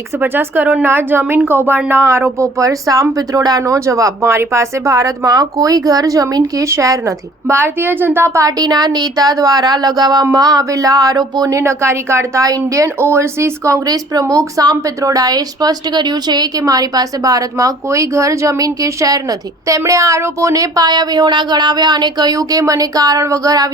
150 કરોડના જમીન કૌભાંડના આરોપો પર સામ પિત્રોડાનો જવાબ, મારી પાસે ભારતમાં કોઈ ઘર, જમીન કે શહેર નથી. ભારતીય જનતા પાર્ટીના નેતા દ્વારા લગાવવામાં આવેલા આરોપોને નકારી કાઢતા ઇન્ડિયન ઓવરસીઝ કોંગ્રેસ પ્રમુખ સામ પિત્રોડાએ સ્પષ્ટ કર્યું છે કે મારી પાસે ભારતમાં કોઈ ઘર, જમીન કે શહેર નથી. તેમણે આ આરોપોને પાયાવિહોણા ગણાવ્યા અને કહ્યું કે મને કારણ વગર આ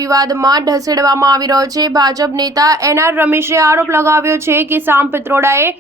વિવાદમાં ઢસેડવામાં આવી રહ્યો છે. ભાજપ નેતા એનઆર રમેશે આરોપ લગાવ્યો છે કે સામ પિત્રોડાએ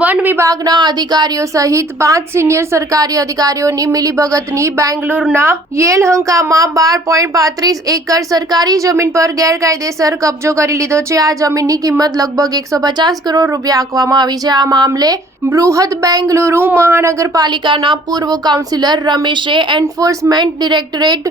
વન વિભાગના અધિકારીઓ સહિત 5 સિનિયર સરકારી અધિકારીઓની મિલીભગતની બેંગ્લોરના યેલહંકામાં 12.35 એકર સરકારી જમીન પર ગેરકાયદેસર કબજો કરી લીધો છે. આ જમીનની કિંમત લગભગ 150 કરોડ રૂપિયા આંકવામાં આવી છે. આ મામલે બૃહદ બેંગલુરુ મહાનગરપાલિકાના પૂર્વ કાઉન્સિલર રમેશે એન્ફોર્સમેન્ટ ડિરેક્ટરેટ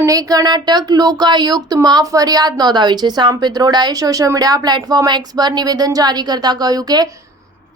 અને કર્ણાટક લોકાયુક્તમાં ફરિયાદ નોંધાવી છે. સામ પિત્રોડાએ સોશિયલ મીડિયા પ્લેટફોર્મ એક્સ પર નિવેદન જારી કરતા કહ્યું કે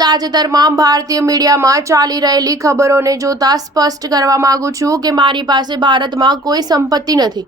તાજેતરમાં ભારતીય મીડિયામાં ચાલી રહેલી ખબરોને જોતા સ્પષ્ટ કરવા માંગુ છું કે મારી પાસે ભારતમાં કોઈ સંપત્તિ નથી.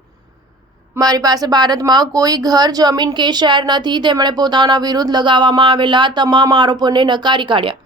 મારી પાસે ભારતમાં કોઈ ઘર, જમીન કે શહેર નથી. તેમણે પોતાના વિરુદ્ધ લગાવવામાં આવેલા તમામ આરોપોને નકારી કાઢ્યા.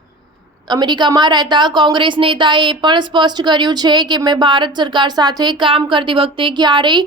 અમેરિકામાં રહેતા કોંગ્રેસ નેતાએ એ પણ સ્પષ્ટ કર્યું છે કે મેં ભારત સરકાર સાથે કામ કરતી વખતે ક્યારેય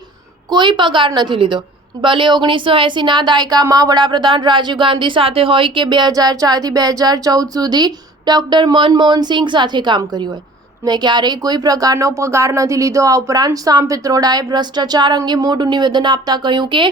કોઈ પગાર નથી લીધો. ભલે 1980ના દાયકામાં વડાપ્રધાન રાજીવ ગાંધી સાથે હોય કે 2004થી 2014 સુધી ડૉક્ટર મનમોહન સિંહ સાથે કામ કર્યું હોય, મેં ક્યારેય કોઈ પ્રકારનો પગાર નથી લીધો. આ ઉપરાંત સામ પિત્રોડાએ ભ્રષ્ટાચાર અંગે મોટું નિવેદન આપતા કહ્યું કે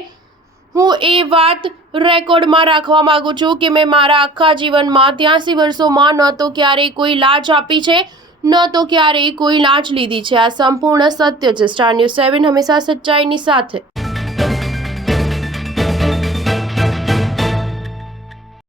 હું એ વાત રેકોર્ડમાં રાખવા માંગુ છું કે મેં મારા આખા જીવનમાં 83 વર્ષોમાં ન તો ક્યારેય કોઈ લાંચ આપી છે, ન તો ક્યારેય કોઈ લાંચ લીધી છે. આ સંપૂર્ણ સત્ય છે. સ્ટાર ન્યૂઝ 7 હંમેશા સચ્ચાઈની સાથે.